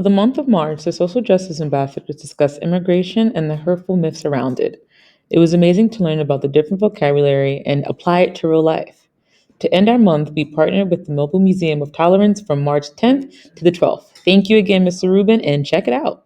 For the month of March, the social justice ambassadors discussed immigration and the hurtful myths around it. It was amazing to learn about the different vocabulary and apply it to real life. To end our month, we partnered with the Mobile Museum of Tolerance from March 10th to the 12th. Thank you again, Mr. Rubin, and check it out.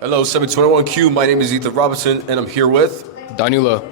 Hello, 721Q. My name is Ethan Robinson, and I'm here with Danilo.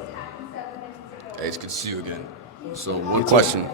Hey, it's good to see you again. So, one question.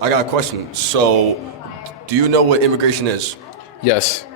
I got a question. So, do you know what immigration is? Yes.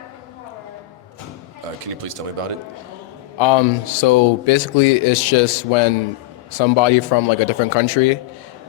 Can you please tell me about it? So basically, it's just when somebody from like a different country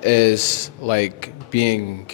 is like being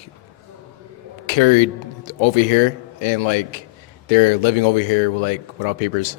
carried over here and like they're living over here with, like without papers.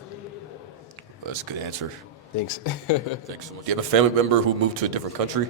That's a good answer. Thanks. Thanks so much. Do you have a family member who moved to a different country?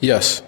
Yes.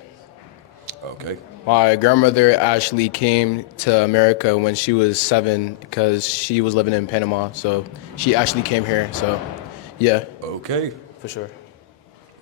Okay. My grandmother actually came to America when she was 7 because she was living in Panama. So she actually came here. So yeah. Okay. For sure.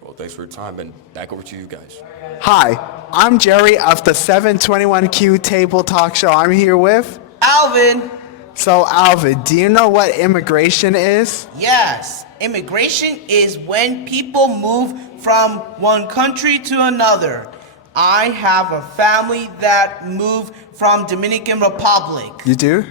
Well, thanks for your time, and back over to you guys. Hi, I'm Jerry of the 721Q Table Talk Show. I'm here with Alvin. So Alvin, do you know what immigration is? Yes, immigration is when people move from one country to another. I have a family that moved from Dominican Republic. You do?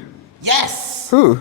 Yes. Who?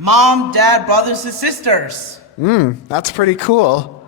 Mom, dad, brothers, and sisters. That's pretty cool.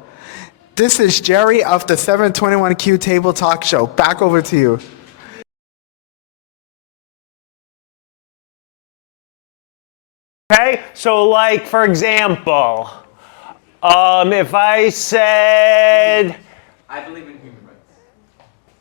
This is Jerry of the 721Q Table Talk Show. Back over to you. Okay, so like for example, if I said, I believe in human rights.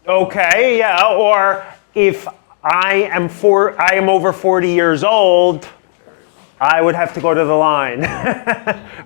okay, yeah, or if I am over 40 years old, I would have to go to the line,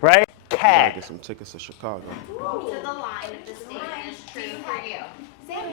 right? Cat. Get some tickets to Chicago. To the line of the stage is true for you. Sam,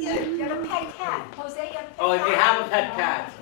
you have a pet cat. Jose, you have a pet Oh, if you have a pet cat.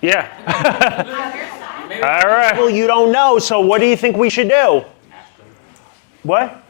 Yeah. cat. All right. Well, you don't know, so what do you think we should do? What?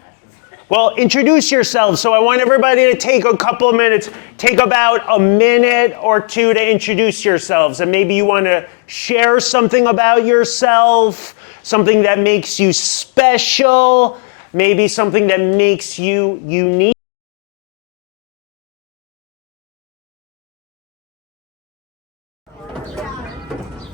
Well, introduce yourselves. So I want everybody to take a couple of minutes, take about a minute or two to introduce yourselves. And maybe you want to share something about yourself, something that makes you special, maybe something that makes you unique.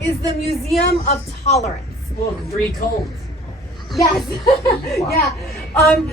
Is the Museum of Tolerance. Well, 3 colds. Yes. Yeah.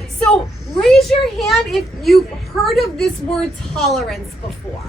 So raise your hand if you've heard of this word tolerance before.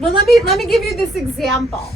Well, let me give you this example.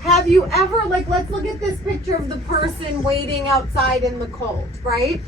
Have you ever, like, let's look at this picture of the person waiting outside in the cold, right?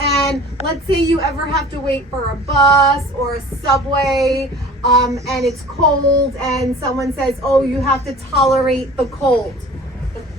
And let's say you ever have to wait for a bus or a subway, and it's cold, and someone says, oh, you have to tolerate the cold.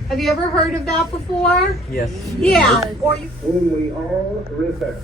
Have you ever heard of that before? Yes. Yeah. Or you. Whom we all revere.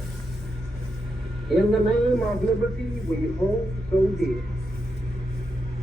In the name of liberty, we hold so dear.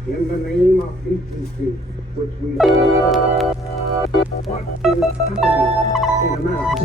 In the name of decency, which we hold. What is happening in America?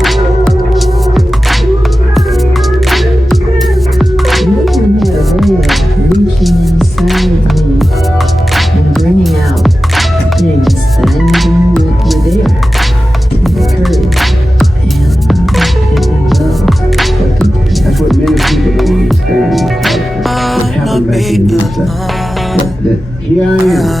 Here I am.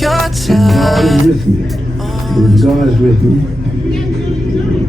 God is with me. When God is with me,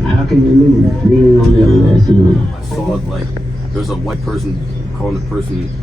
how can you lose? Being on the everlasting road. I saw it like there's a white person calling a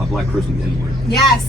black person the N-word. Yes.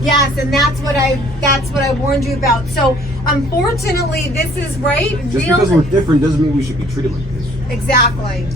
Yes, and that's what I warned you about. So unfortunately, this is right. Just because we're different doesn't mean we should be treated like this. Exactly.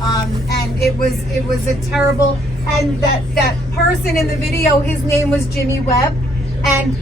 And it was a terrible. And that person in the video, his name was Jimmy Webb, and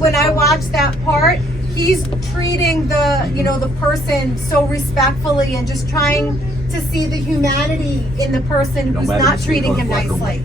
when I watched that part, he's treating the person so respectfully and just trying to see the humanity in the person who's not treating him nicely.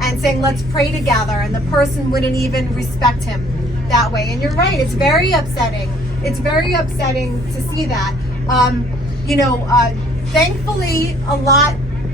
And saying, let's pray together, and the person wouldn't even respect him that way. And you're right, it's very upsetting. It's very upsetting to see that. Thankfully,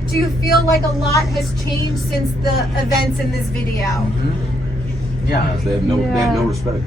do you feel like a lot has changed since the events in this video? Mm-hmm. Yeah, they have no respect.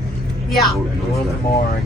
Yeah. No respect. More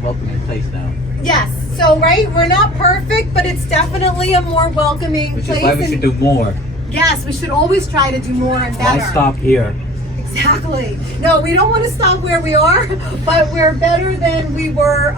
welcoming place now. Yes. So, right, we're not perfect, but it's definitely a more welcoming Which place. is why we should do more. Yes, we should always try to do more and better. Why stop here? Exactly. No, we don't want to stop where we are, but we're better than we were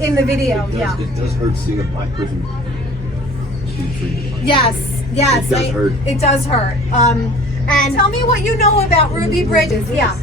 in the video. It does hurt seeing a black person being treated like Yes. It does hurt. It does hurt. And tell me what you know about Ruby Bridges. Yeah.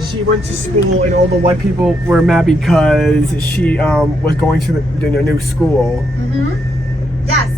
She went to school and all the white people were mad because she was going to the new school. Mm-hmm. Yes.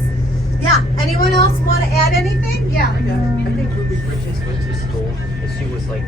Yeah. Anyone else want to add anything? Yeah. I think Ruby Bridges went to school and she was like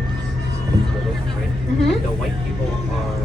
little, right? Mm-hmm. The white people are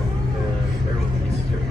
very Eastern.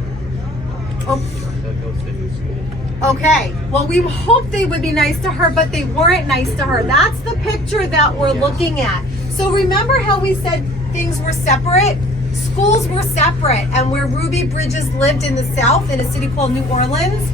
That goes to new school. Okay. Well, we hoped they would be nice to her, but they weren't nice to her. That's the picture that we're looking at. So remember how we said things were separate? Schools were separate, and where Ruby Bridges lived in the South, in a city called New Orleans,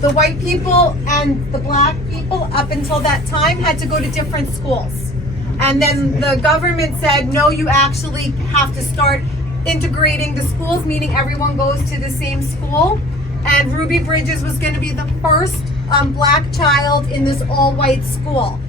the white people and the black people up until that time had to go to different schools. And then the government said, no, you actually have to start integrating the schools, meaning everyone goes to the same school. And Ruby Bridges was going to be the first black child in this all-white school.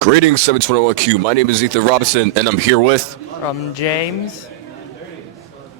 Greetings, 721Q. My name is Ethan Robinson, and I'm here with. James.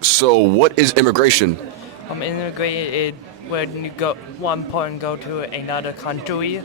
So, what is immigration? Immigrated when you go one point go to another country.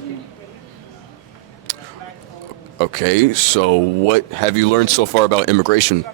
Okay, so what have you learned so far about immigration?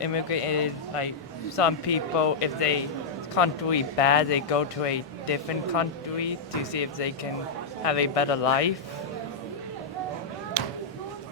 Immigrated, like some people, if they country bad, they go to a different country to see if they can have a better life.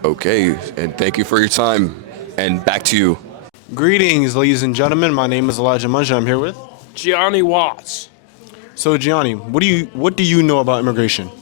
Okay, and thank you for your time. And back to you. Greetings, ladies and gentlemen. My name is Elijah Munja. I'm here with Gianni Watts. So, Gianni, what do you know about immigration?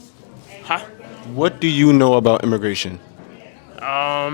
Huh? What do you know about immigration? I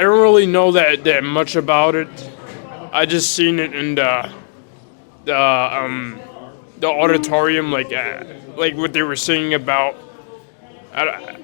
don't really know that much about it. I just seen it in the auditorium, like what they were saying about,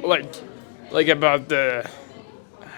like about the.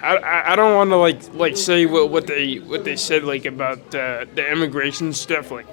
I don't want to like say what they said like about the immigration stuff. Like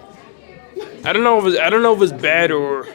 I don't know if it's bad or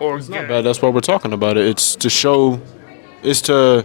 It's not bad. That's why we're talking about it. It's to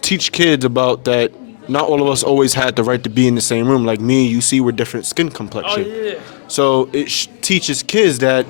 teach kids about that. Not all of us always had the right to be in the same room. Like me, you see, we're different skin complexion. Oh yeah. So it teaches kids that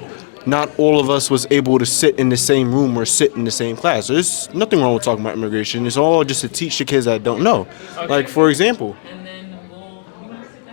not all of us was able to sit in the same room or sit in the same class. There's nothing wrong with talking about immigration. It's all just to teach the kids that don't know. Okay. Like, for example,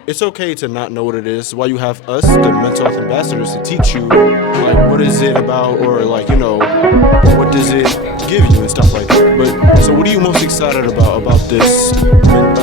it's okay to not know what it is. Why you have us, the mental health ambassadors, to teach you, like, what is it about, or like, what does it give you and stuff like that. But so, what are you most excited about this fair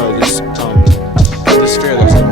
that's going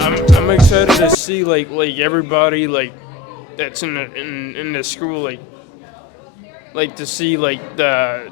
on? I'm excited to see like everybody like that's in the school like to see like the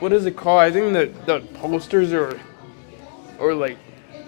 what is it called? I think the posters or like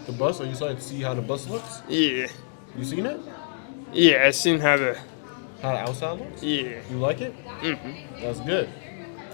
the bus. Are you excited to see how the bus looks? Yeah. You seen it? Yeah, I seen how the outside looks. Yeah. You like it? Mm-hmm. That's good.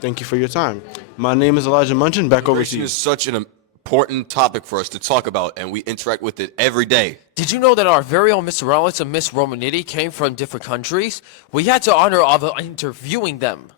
Thank you for your time. My name is Elijah Munchin. Back over to you. Immigration is such an important topic for us to talk about, and we interact with it every day. Did you know that our very own Miss Renelus and Miss Romanini came from different countries? We had the honor of interviewing them.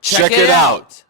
Check it out.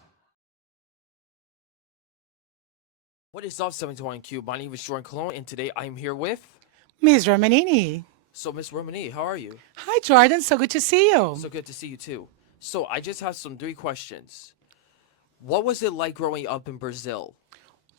What is up, 721Q? My name is Jordan Cologne, and today I'm here with Ms. Romanini. So, Miss Romanini, how are you? Hi, Jordan. So good to see you. So good to see you too. So, I just have some 3 questions. What was it like growing up in Brazil?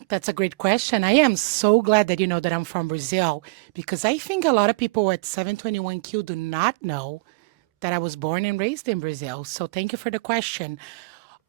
That's a great question. I am so glad that you know that I'm from Brazil, because I think a lot of people at 721Q do not know that I was born and raised in Brazil. So thank you for the question.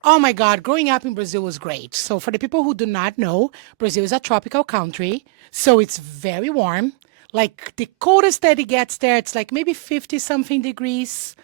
Oh my God, growing up in Brazil was great. So for the people who do not know, Brazil is a tropical country. So it's very warm. Like the coldest that it gets there, it's like maybe 50 something degrees.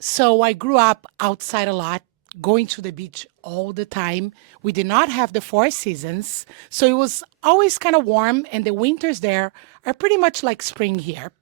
So I grew up outside a lot, going to the beach all the time. We did not have the 4 seasons. So it was always kind of warm, and the winters there are pretty much like spring here.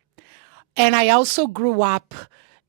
And I also grew up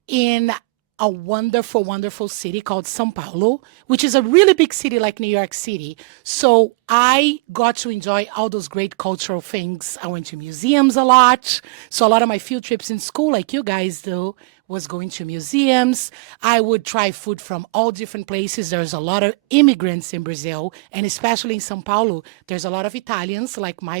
in a wonderful, wonderful city called São Paulo, which is a really big city like New York City. So I got to enjoy all those great cultural things. I went to museums a lot. So a lot of my field trips in school, like you guys do, was going to museums. I would try food from all different places. There's a lot of immigrants in Brazil, and especially in São Paulo, there's a lot of Italians, like my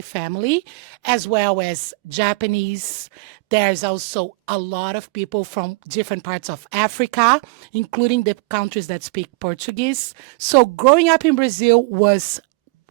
family, as well as Japanese. There's also a lot of people from different parts of Africa, including the countries that speak Portuguese. So growing up in Brazil was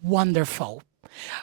wonderful.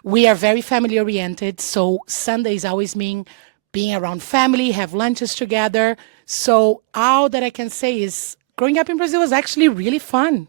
We are very family oriented. So Sundays always mean being around family, have lunches together. So all that I can say is growing up in Brazil was actually really fun.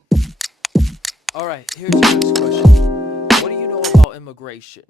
All right, here's your next question. What do you know about immigration?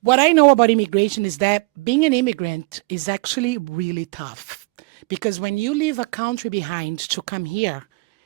What I know about immigration is that being an immigrant is actually really tough, because when you leave a country behind to come here,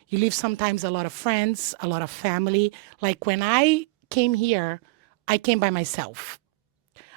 you leave sometimes a lot of friends, a lot of family. Like when I came here, I came by myself.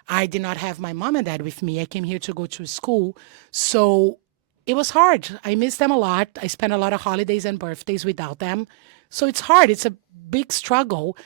I did not have my mom and dad with me. I came here to go to school. So it was hard. I miss them a lot. I spent a lot of holidays and birthdays without them. So it's hard. It's a big struggle.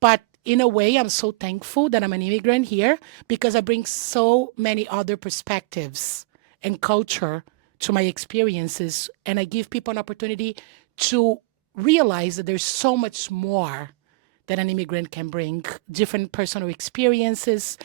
But in a way, I'm so thankful that I'm an immigrant here, because I bring so many other perspectives and culture to my experiences. And I give people an opportunity to realize that there's so much more that an immigrant can bring. Different personal experiences,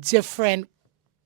different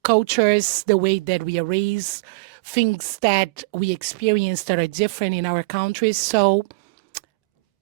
cultures, the way that we are raised, things that we experience that are different in our countries. So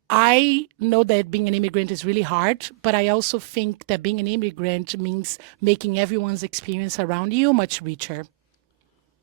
I know that being an immigrant is really hard, but I also think that being an immigrant means making everyone's experience around you much richer.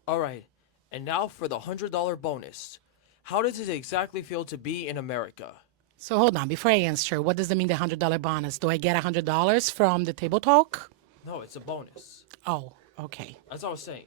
All right, and now for the $100 bonus. How does it exactly feel to be in America? So hold on, before I answer, what does that mean, the $100 bonus? Do I get $100 from the table talk? No, it's a bonus. Oh, okay. As I was saying,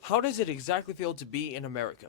how does it exactly feel to be in America?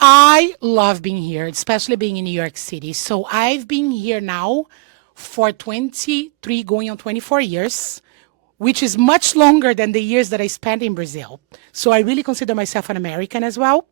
I love being here, especially being in New York City. So I've been here now for 23, going on 24 years, which is much longer than the years that I spent in Brazil. So I really consider myself an American as well.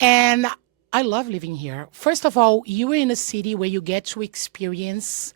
And I love living here. First of all, you are in a city where you get to experience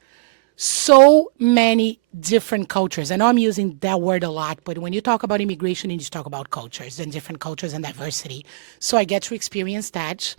so many different cultures. I know I'm using that word a lot, but when you talk about immigration, you just talk about cultures and different cultures and diversity. So I get to experience that.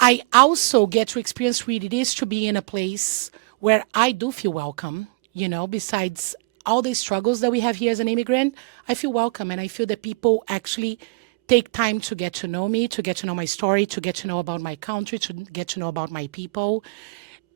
I also get to experience what it is to be in a place where I do feel welcome. You know, besides all the struggles that we have here as an immigrant, I feel welcome, and I feel that people actually take time to get to know me, to get to know my story, to get to know about my country, to get to know about my people.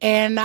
And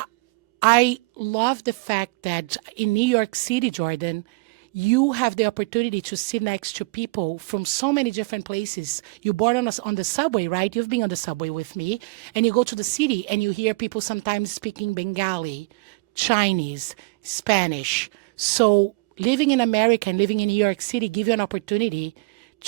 I love the fact that in New York City, Jordan, you have the opportunity to sit next to people from so many different places. You board on the subway, right? You've been on the subway with me, and you go to the city and you hear people sometimes speaking Bengali, Chinese, Spanish. So living in America and living in New York City give you an opportunity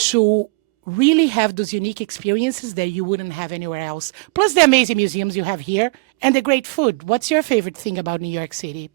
to really have those unique experiences that you wouldn't have anywhere else. Plus the amazing museums you have here and the great food. What's your favorite thing about New York City?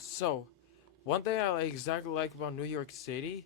So, one thing I exactly like about New York City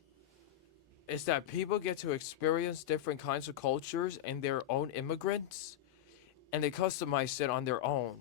is that people get to experience different kinds of cultures and their own immigrants, and they customize it on their own.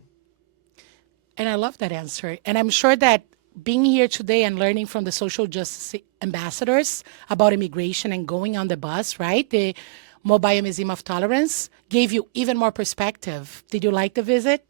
And I love that answer. And I'm sure that being here today and learning from the social justice ambassadors about immigration and going on the bus, right? The Mobile Museum of Tolerance gave you even more perspective. Did you like the visit?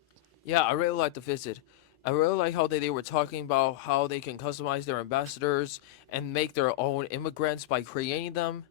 Yeah, I really like the visit. I really like how they were talking about how they can customize their ambassadors and make their own immigrants by creating them.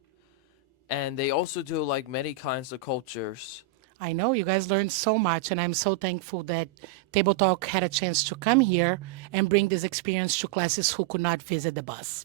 And they also do like many kinds of cultures. I know you guys learned so much, and I'm so thankful that Table Talk had a chance to come here and bring this experience to classes who could not visit the bus.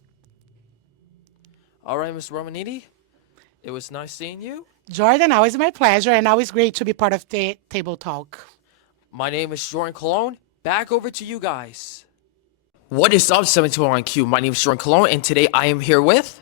All right, Ms. Romanini, it was nice seeing you. Jordan, always my pleasure, and always great to be part of the Table Talk. My name is Jordan Cologne. Back over to you guys. What is up, 721Q? My name is Jordan Cologne, and today I am here with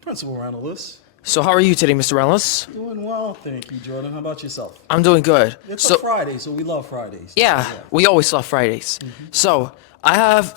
Principal Renelus. So how are you today, Mr. Renelus? Doing well, thank you, Jordan. How about yourself? I'm doing good. It's a Friday, so we love Fridays. Yeah, we always love Fridays. So I have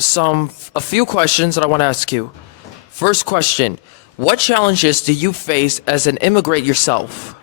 a few questions that I want to ask you. First question, what challenges do you face as an immigrant yourself?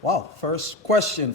Wow, first question.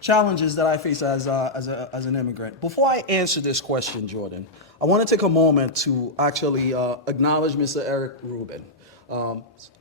Challenges that I face as an immigrant. Before I answer this question, Jordan, I want to take a moment to actually acknowledge Mr. Eric Rubin.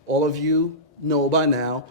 All of you know by now,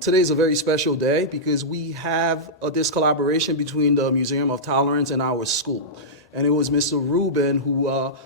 today is a very special day because we have this collaboration between the Museum of Tolerance and our school. And it was Mr. Rubin who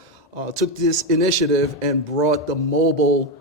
took this initiative and brought the mobile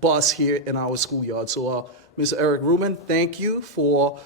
bus here in our schoolyard. So Mr. Eric Rubin, thank you for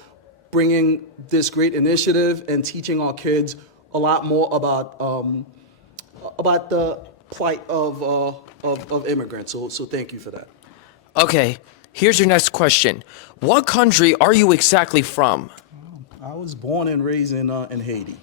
bringing this great initiative and teaching our kids a lot more about the plight of immigrants. So thank you for that. Okay, here's your next question. What country are you exactly from? I was born and raised in Haiti.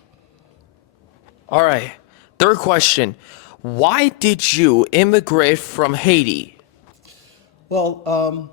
All right. Third question. Why did you immigrate from Haiti? Well,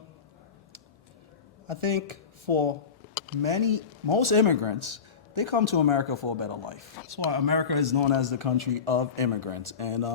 I think for most immigrants, they come to America for a better life. That's why America is known as the country of immigrants. And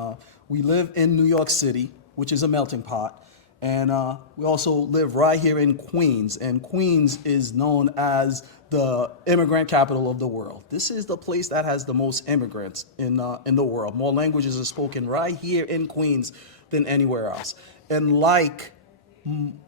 we live in New York City, which is a melting pot. And we also live right here in Queens. And Queens is known as the immigrant capital of the world. This is the place that has the most immigrants in the world. More languages are spoken right here in Queens than anywhere else. And like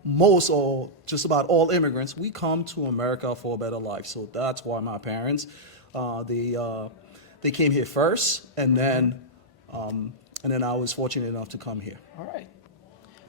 most or just about all immigrants, we come to America for a better life. So that's why my parents, they came here first, and then I was fortunate enough to come here. All right.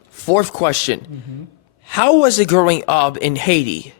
Fourth question. How was it growing up in Haiti?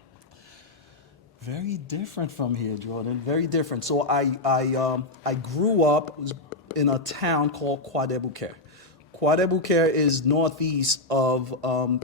Very different from here, Jordan. Very different. So I grew up in a town called Croix-des-Bouquets. Croix-des-Bouquets is northeast of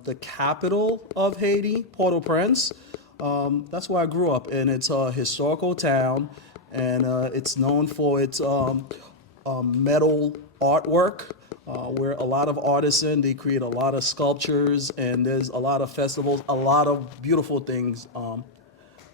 the capital of Haiti, Port-au-Prince. That's where I grew up, and it's a historical town, and it's known for its metal artwork, where a lot of artisans, they create a lot of sculptures, and there's a lot of festivals, a lot of beautiful things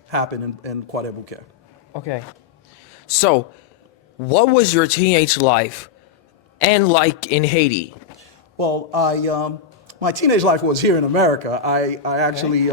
happen in Croix-des-Bouquets. Okay. So, what was your teenage life and like in Haiti? Well, my teenage life was here in America. I actually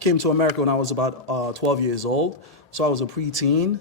came to America when I was about 12 years old. So I was a preteen.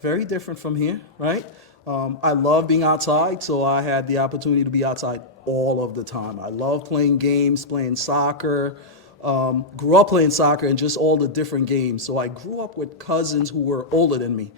Very different from here, right? I love being outside, so I had the opportunity to be outside all of the time. I love playing games, playing soccer. Grew up playing soccer and just all the different games. So I grew up with cousins who were older than me.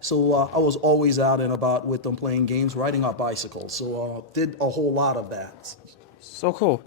So I was always out and about with them playing games, riding our bicycles. So did a whole lot of that. So cool.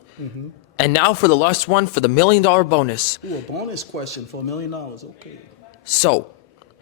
And now for the last one, for the $1 million bonus. Ooh, a bonus question for $1 million. Okay. So,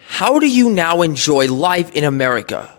how do you now enjoy life in America?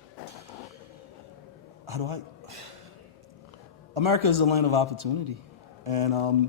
America is the land of opportunity. And I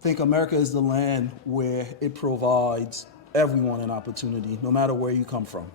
think America is the land where it provides everyone an opportunity, no matter where you come from.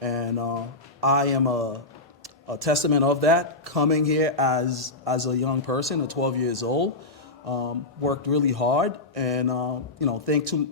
And I am a testament of that, coming here as a young person, at 12 years old. Worked really hard, and thanks to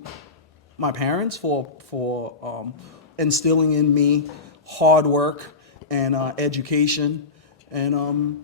my parents for instilling in me hard work and education, and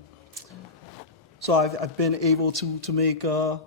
so I've been able to make to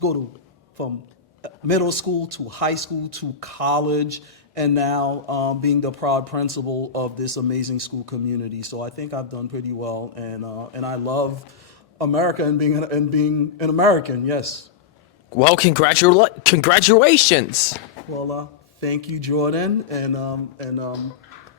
go from middle school to high school to college, and now being the proud principal of this amazing school community. So I think I've done pretty well, and I love America and being an American. Yes. Well, congratulations. Well, thank you, Jordan, and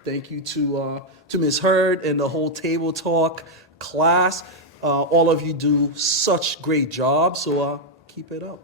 thank you to Ms. Hurd and the whole Table Talk class. All of you do such great jobs, so keep it up.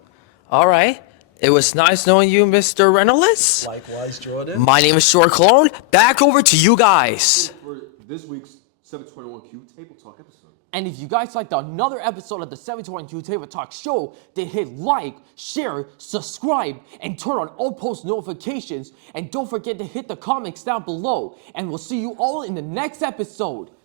All right. It was nice knowing you, Mr. Renelus. Likewise, Jordan. My name is Short Cologne. Back over to you guys. For this week's 721Q Table Talk episode. And if you guys liked another episode of the 721Q Table Talk Show, then hit like, share, subscribe, and turn on all post notifications. And don't forget to hit the comments down below. And we'll see you all in the next episode.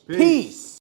Peace.